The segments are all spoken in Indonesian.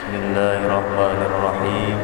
Bismillahirrahmanirrahim.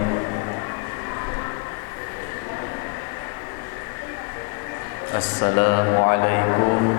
Assalamualaikum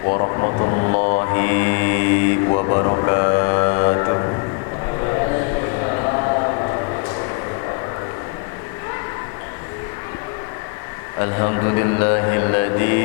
warahmatullahi wabarakatuh. Alhamdulillahilladzi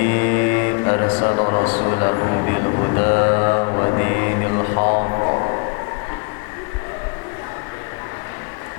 arsala rasulahu bil huda wa dinil haqq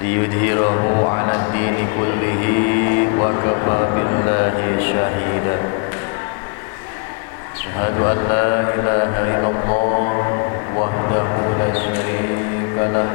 liyudhhirahu 'ala ad-dini kullihi wa kafa billahi shahida. Asyhadu an la ilaha illallah wahdahu la syarika lah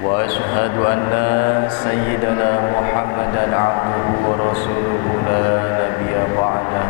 wa asyhadu anna sayyidana Muhammadan 'abduhu wa rasuluhu la nabiyya ba'dah.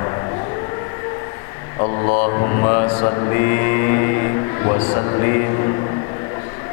Allahumma salli wa sallim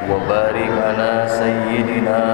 wa barik ala sayyidina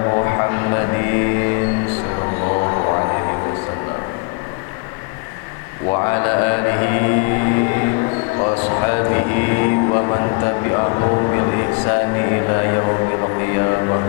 Muhammadin sallallahu alaihi wasallam wa ala alihi wa ashabihi wa man tabi'ahu bil ihsani ila yaumil qiyamah.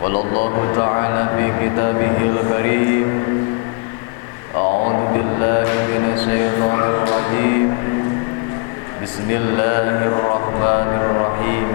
Qala Allah ta'ala fi kitabihil karim, a'udzu billahi minasy syaithanir rajim. Bismillahirrahmanirrahim.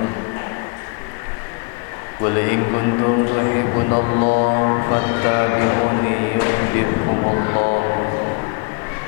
Qul in kuntum tuhibbunallaha fattabi'uni yuhibbukumullah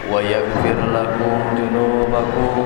wa yaghfir lakum dzunubakum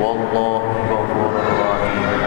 wallahu ghafurur rahim.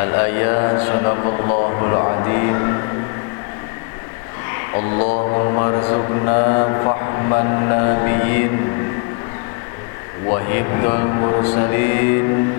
Al-ayat sadaqallahul azim. Allahumma arzuqna fahman nabiyyin wa hibdal mursalin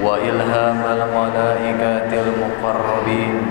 wa ilhamal malaikatil muqarrabin.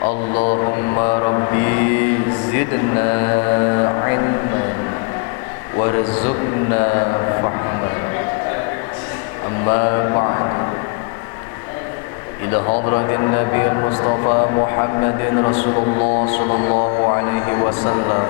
Allahumma rabbi zidna ilman warzuqna fahman. Amma ba'du. Ila hadratin nabiyil mustafa Muhammadin rasulullah sallallahu alaihi wasallam.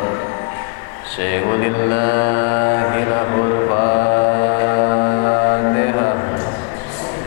Syai'ulillahi lahul fatihah.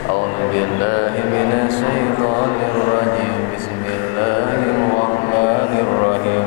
A'udzu billahi minasy syaithanir rajim. Bismillahirrahmanirrahim.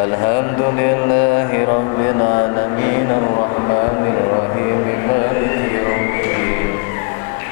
Alhamdulillahi rabbil alamin arrahmanir rahim maliki yaumiddin.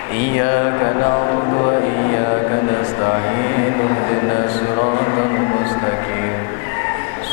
Iyyaka na'budu wa iyyaka nasta'in. Ihdinas siratal mustaqim.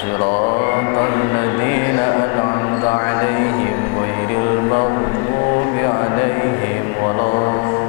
صراط الذين أنعمت عليهم غير المغضوب عليهم ولا الضالين.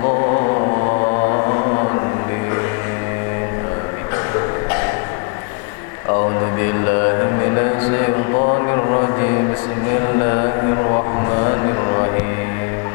أعوذ بالله من الشيطان الرجيم. بسم الله الرحمن الرحيم.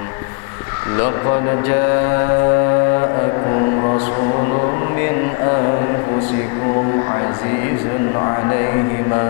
لقد جاءكم رسول من أنفسكم عزيز عليه ما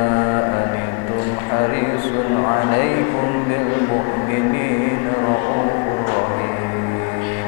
أنتم حريص عليكم بالمؤمنين رؤوف رحيم.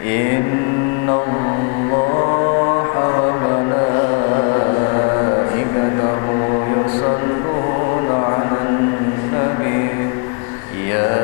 إن الله وملائكته يصلون على النبي يا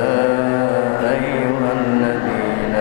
أيها الذين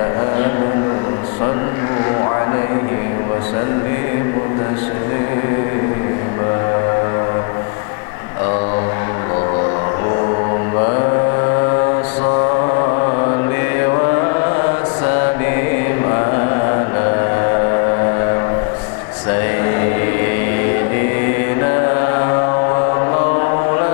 آمنوا صلوا عليه وسلموا تسليما. اللهم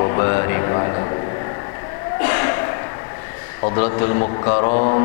وبارك على حضرة المكرم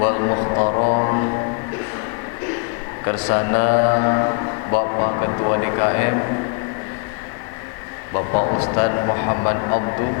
والمحترم Kersana Bapak Ketua DKM Bapak Ustaz Muhammad Abduh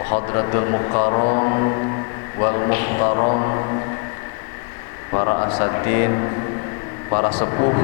wa Hadratul Mukarram wal Muhtaram, para asatidz, para sepuh,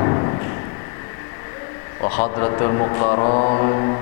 wa Hadratul Mukarram,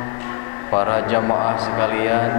para jamaah sekalian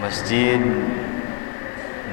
Masjid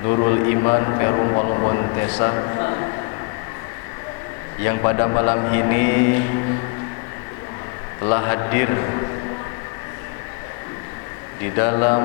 Nurul Iman Perum Walungun Tesa, yang pada malam ini telah hadir di dalam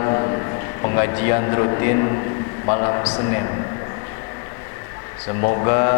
pengajian rutin malam Senin. Semoga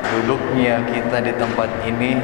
duduknya kita di tempat ini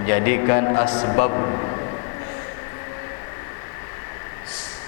menjadikan asbab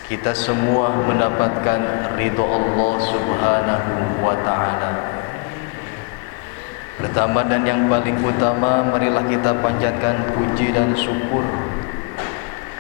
kita semua mendapatkan ridho Allah Subhanahu wa ta'ala. Pertama dan yang paling utama, marilah kita panjatkan puji dan syukur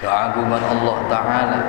keagungan Allah Ta'ala.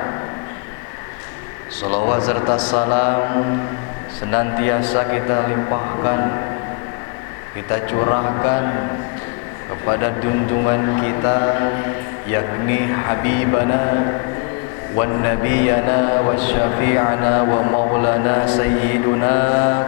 Salawat serta salam senantiasa kita limpahkan, kita curahkan kepada junjungan kita, yakni Habibana wan nabiyana wasyafi'ana wa maulana sayyiduna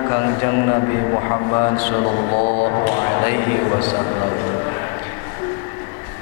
Kangjeng Nabi Muhammad sallallahu alaihi wasallam.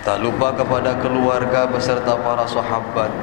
Tak lupa kepada keluarga beserta para sahabat,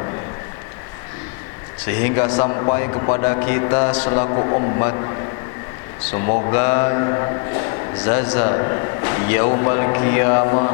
sehingga sampai kepada kita selaku umat. Semoga zaza yaumal qiyamah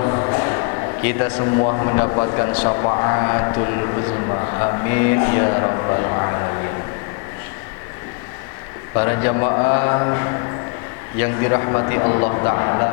kita semua mendapatkan syafaatul uzma. Amin ya rabbal alamin. Para jamaah yang dirahmati Allah Ta'ala,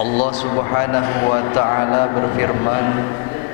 Allah Subhanahu wa ta'ala berfirman,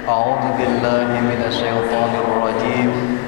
A'udzu billahi minasyaitonir rajim.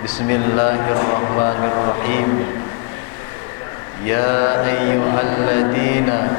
Bismillahirrahmanirrahim. Ya ayyuhalladzina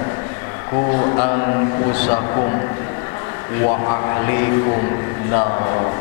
ku anfusakum wa ahlikum nar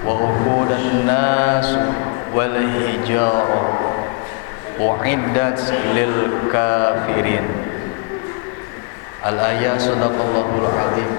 wa uqudan nas wal hijarah uiddat lil kafirin. Al-ayat sadaqallahul azim,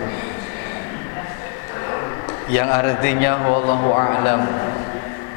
yang artinya wallahu a'lam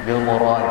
bil murad.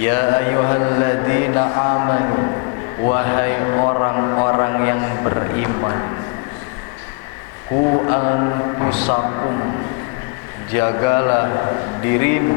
Ya ayyuhalladzina amanu, wahai orang-orang yang beriman, ku anfusakum, jagalah dirimu,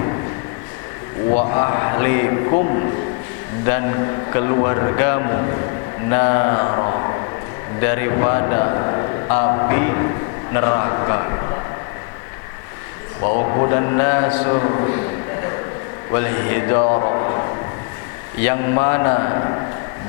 wa ahlikum, dan keluargamu, nar, daripada api neraka. Wa uqudan nasu wal hijarah, yang mana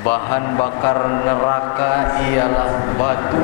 bahan bakar neraka ialah batu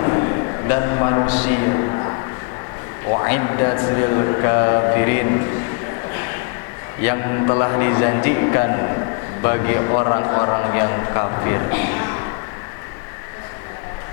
dan manusia. Wa'iddat lil kafirin, yang telah dijanjikan bagi orang-orang yang kafir.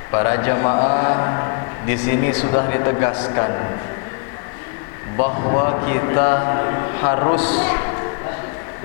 Para jamaah, di sini sudah ditegaskan bahwa kita harus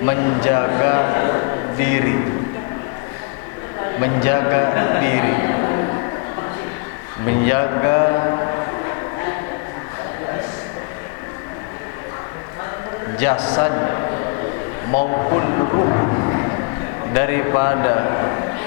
menjaga diri, menjaga jasad maupun ruh daripada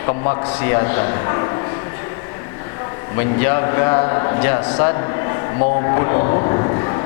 kemaksiatan, menjaga jasad maupun ruh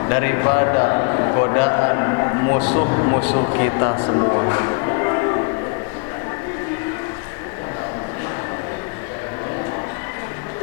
daripada godaan musuh-musuh kita semua.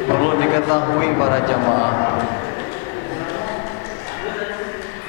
Perlu diketahui para jamaah,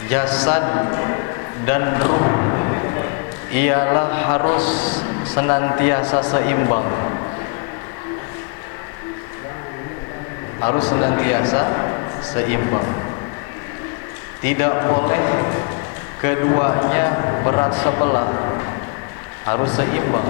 jasad dan ruh ialah harus senantiasa seimbang. Harus senantiasa seimbang. Tidak boleh keduanya berat sebelah, harus seimbang.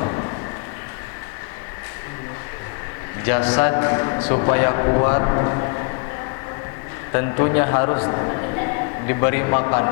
Jasad supaya kuat tentunya harus diberi makan.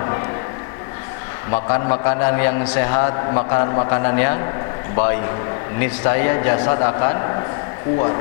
Makan makanan yang sehat, makanan-makanan yang baik. Niscaya jasad akan kuat.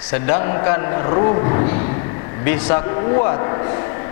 Sedangkan ruh bisa kuat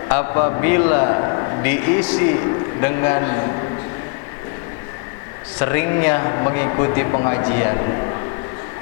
apabila diisi dengan seringnya mengikuti pengajian,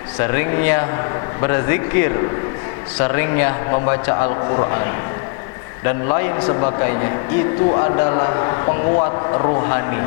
seringnya berzikir, seringnya membaca Al-Quran dan lain sebagainya. Itu adalah penguat rohani.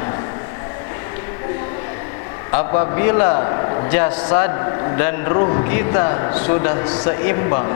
Apabila jasad dan ruh kita sudah seimbang,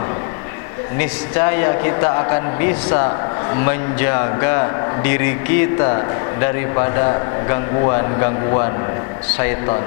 niscaya kita akan bisa menjaga diri kita daripada gangguan-gangguan syaitan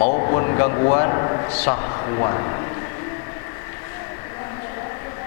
maupun gangguan syahwat.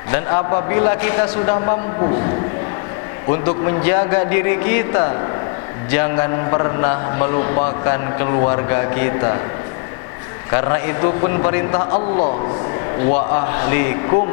Dan apabila kita sudah mampu untuk menjaga diri kita, jangan pernah melupakan keluarga kita. Karena itu pun perintah Allah, wa ahlikum,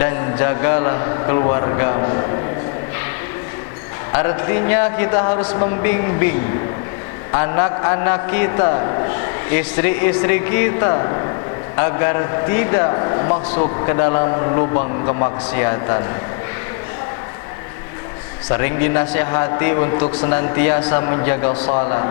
dan jagalah keluargamu. Artinya kita harus membimbing anak-anak kita, istri-istri kita agar tidak masuk ke dalam lubang kemaksiatan. Sering dinasihati untuk senantiasa menjaga salat,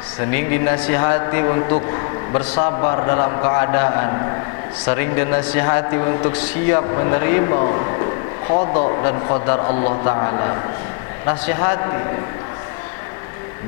sering dinasihati untuk bersabar dalam keadaan, sering dinasihati untuk siap menerima qada dan qadar Allah Ta'ala. Nasihati,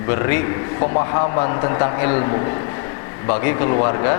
beri pemahaman tentang ilmu bagi keluarga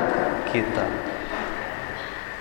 kita.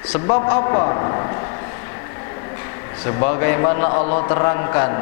Sebab apa? Sebagaimana Allah terangkan,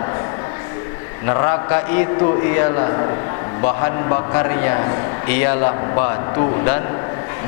neraka itu ialah bahan bakarnya ialah batu dan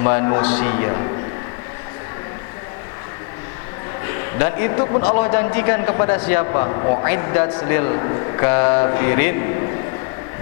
manusia. Dan itu pun Allah janjikan kepada siapa? Uiddat lil kafirin,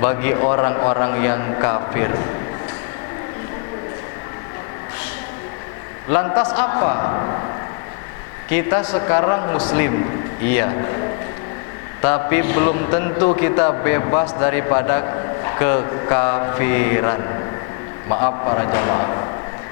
bagi orang-orang yang kafir. Lantas apa? Kita sekarang muslim, iya, tapi belum tentu kita bebas daripada kekafiran. Maaf para jamaah,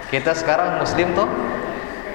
kita sekarang muslim toh,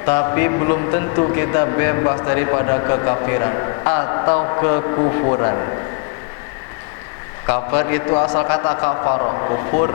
tapi belum tentu kita bebas daripada kekafiran atau kekufuran. Kafir itu asal kata kafaro, kufur.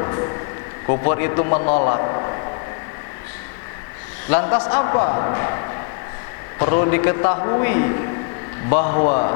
Kufur itu menolak. Lantas apa? Perlu diketahui bahwa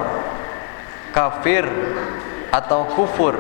kafir atau kufur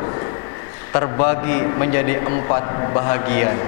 terbagi menjadi 4 bahagian.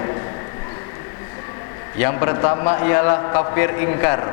Yang pertama ialah kafir ingkar.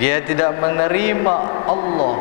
Dia tidak menerima Allah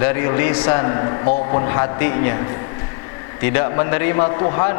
dari lisan maupun hatinya, tidak menerima Tuhan,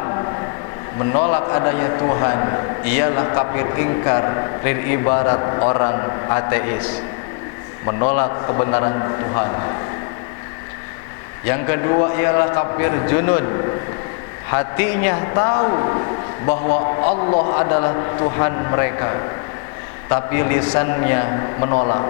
menolak adanya Tuhan. Ialah kafir ingkar, ibarat orang ateis, menolak kebenaran Tuhan. Yang kedua ialah kafir junud. Hatinya tahu bahwa Allah adalah Tuhan mereka, tapi lisannya menolak.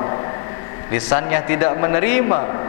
Lisannya tidak menerima.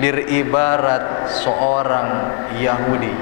Ibarat seorang Yahudi,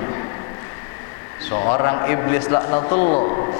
seorang iblis laknatullah,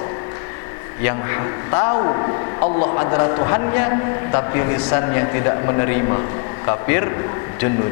yang tahu Allah adalah Tuhannya, tapi lisannya tidak menerima. Kafir junud.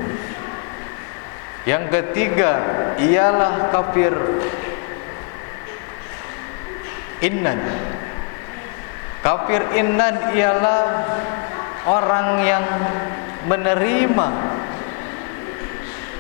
Yang ketiga ialah kafir innan. Kafir innan ialah orang yang menerima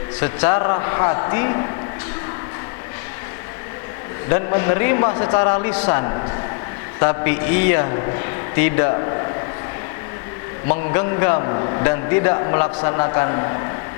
secara hati dan menerima secara lisan, tapi ia tidak menggenggam dan tidak melaksanakan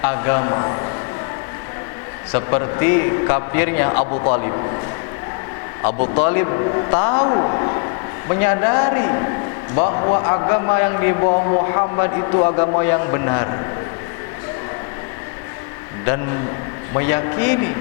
agama. Seperti kafirnya Abu Talib. Abu Talib tahu, menyadari bahwa agama yang dibawa Muhammad itu agama yang benar, dan meyakini.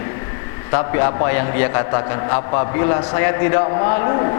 Tapi apa yang dia katakan? Apabila saya tidak malu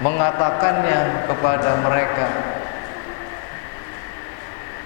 mengatakannya kepada mereka,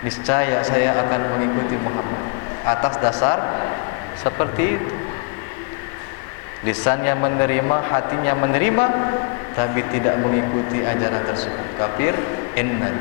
niscaya saya akan mengikuti Muhammad. Atas dasar seperti itu, lisannya menerima, hatinya menerima, tapi tidak mengikuti ajaran tersebut, kafir innan.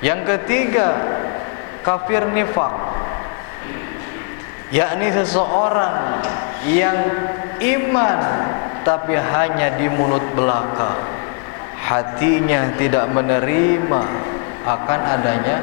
Yang ketiga, kafir nifaq, yakni seseorang yang iman tapi hanya di mulut belaka, hatinya tidak menerima akan adanya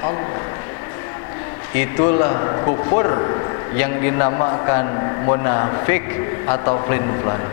Allah. Itulah kufur yang dinamakan munafik atau pelin-pelan.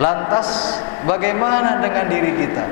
Lantas bagaimana dengan diri kita?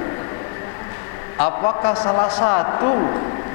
Apakah salah satu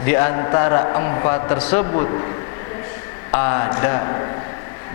di antara empat tersebut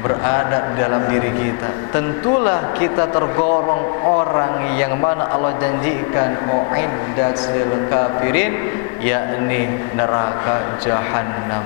berada di dalam diri kita? Tentulah kita tergolong orang yang mana Allah janjikan uiddat lil kafirin, yakni neraka jahanam,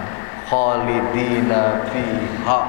khalidina fiha,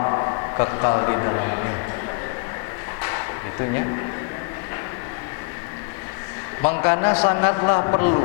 kekal di dalamnya. Itunya. Makanya sangatlah perlu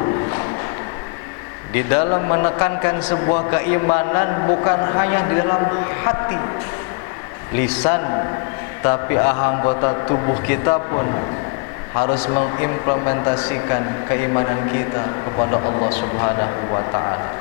di dalam menekankan sebuah keimanan, bukan hanya di dalam hati, lisan, tapi anggota tubuh kita pun harus mengimplementasikan keimanan kita kepada Allah Subhanahu wa taala.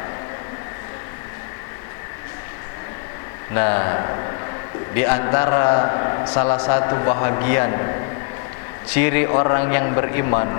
Nah, di antara salah satu bahagian ciri orang yang beriman,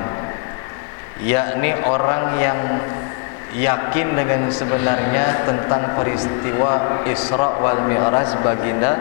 yakni orang yang yakin dengan sebenarnya tentang peristiwa Isra wal Mi'raj baginda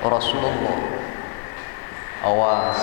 Rasulullah. Awas,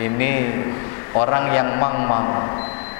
ini orang yang mangmang,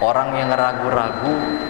orang yang ragu-ragu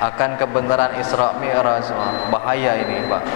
akan kebenaran Isra Mi'raj. Bahaya ini, Pak.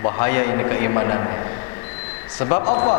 Bahaya ini keimanannya. Sebab apa?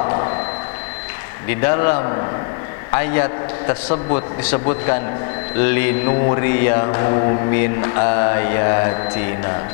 Di dalam ayat tersebut disebutkan linuriyahu min ayatina.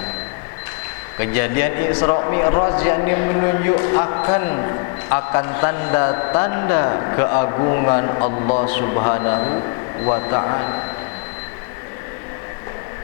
Kejadian Isra Mi'raj yang menunjuk akan tanda-tanda keagungan Allah Subhanahu wa taala.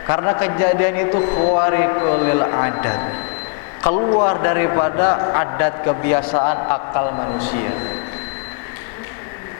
Karena kejadian itu khawariqul adat, keluar daripada adat kebiasaan akal manusia.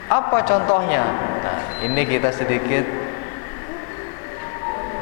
Apa contohnya? Nah, ini kita sedikit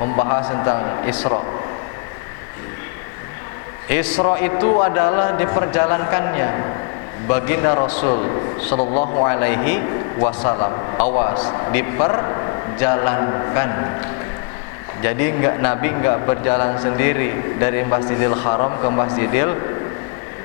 membahas tentang Isra. Isra itu adalah diperjalankannya baginda Rasul sallallahu alaihi wasallam. Awas, diperjalankan. Jadi Nabi enggak berjalan sendiri dari Masjidil Haram ke Masjidil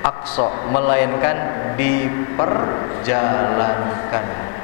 Aqsa, melainkan diperjalankan.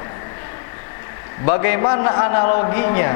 Bagaimana analoginya?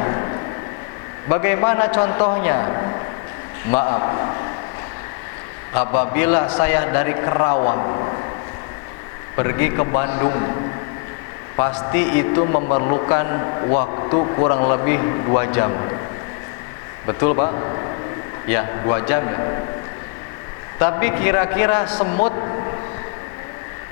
Bagaimana contohnya? Maaf, apabila saya dari Kerawang pergi ke Bandung, pasti itu memerlukan waktu kurang lebih 2 jam. Betul, Pak? Ya, 2 jam ya. Tapi kira-kira semut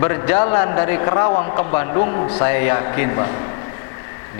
berjalan dari Kerawang ke Bandung, saya yakin, Pak,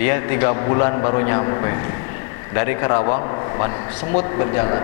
dia 3 bulan baru nyampe. Dari Kerawang, semut berjalan.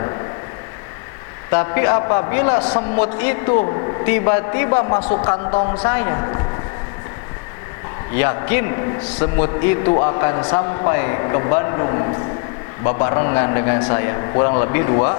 Tapi apabila semut itu tiba-tiba masuk kantong saya, yakin semut itu akan sampai ke Bandung babarengan dengan saya kurang lebih 2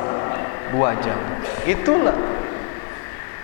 jam. Itulah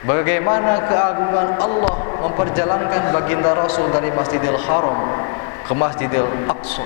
bagaimana keagungan Allah memperjalankan baginda Rasul dari Masjidil Haram ke Masjidil Aqsa,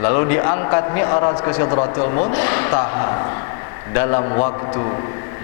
lalu diangkat Mi'raj ke Sidratul Muntaha dalam waktu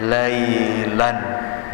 lailan,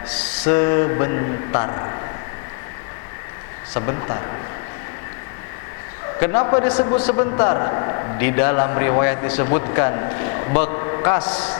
sebentar. Kenapa disebut sebentar? Di dalam riwayat disebutkan bekas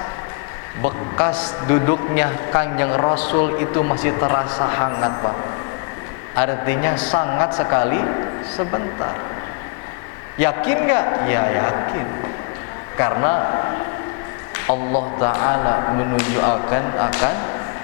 duduknya Kanjeng Rasul itu masih terasa hangat, Pak. Artinya sangat sekali sebentar. Yakin nggak? Ya yakin. Karena Allah Ta'ala menunjukkan akan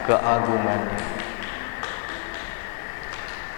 keagungannya.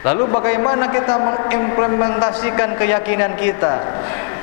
Lalu bagaimana kita mengimplementasikan keyakinan kita?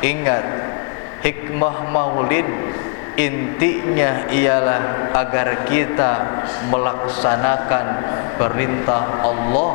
Ingat, hikmah maulid intinya ialah agar kita melaksanakan perintah Allah,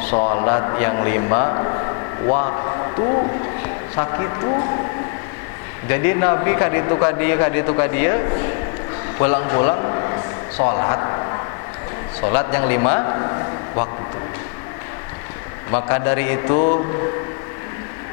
sholat yang 5 waktu sakitu. Jadi Nabi kaditu kadia pulang-pulang sholat yang 5 waktu. Maka dari itu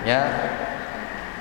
ya,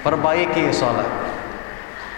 perbaiki sholat.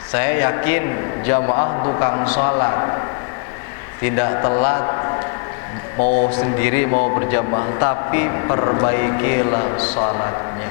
Saya yakin jamaah tukang sholat tidak telat, mau sendiri mau berjamaah, tapi perbaikilah sholatnya.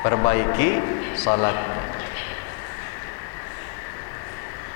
Perbaiki sholatnya.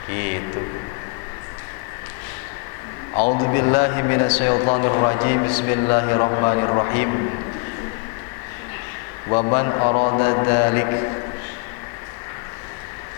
Gitu. A'udzubillahi minasyaitonirrajim. Bismillahirrahmanirrahim. Wa man arada dzalik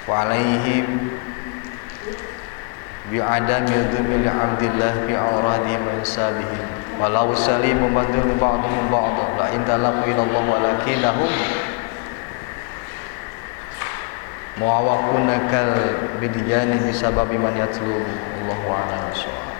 wa alaihim bi'adami dhumil 'abdillah bi'awradi mansabihim walau salimu madhum ba'dhum ba'dha la indalaqu ilallah walakinahum muawakunakal bidyani bisababi man yatlu Allahu a'lam bishawab.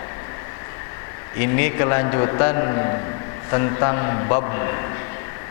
Ini kelanjutan tentang bab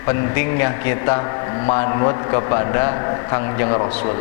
pentingnya kita manut kepada Kangjeng Rasul.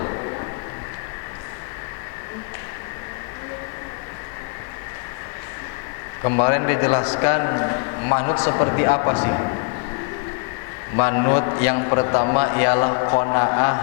Kemarin dijelaskan manut seperti apa sih? Manut yang pertama ialah qanaah,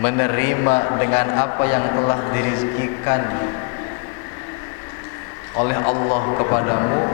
menerima dengan apa yang telah dirizkikan oleh Allah kepadamu.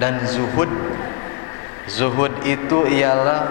Dan zuhud itu ialah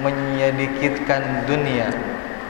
menyedikitkan dunia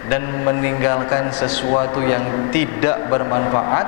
dan meninggalkan sesuatu yang tidak bermanfaat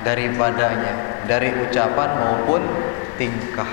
daripadanya, dari ucapan maupun tingkah.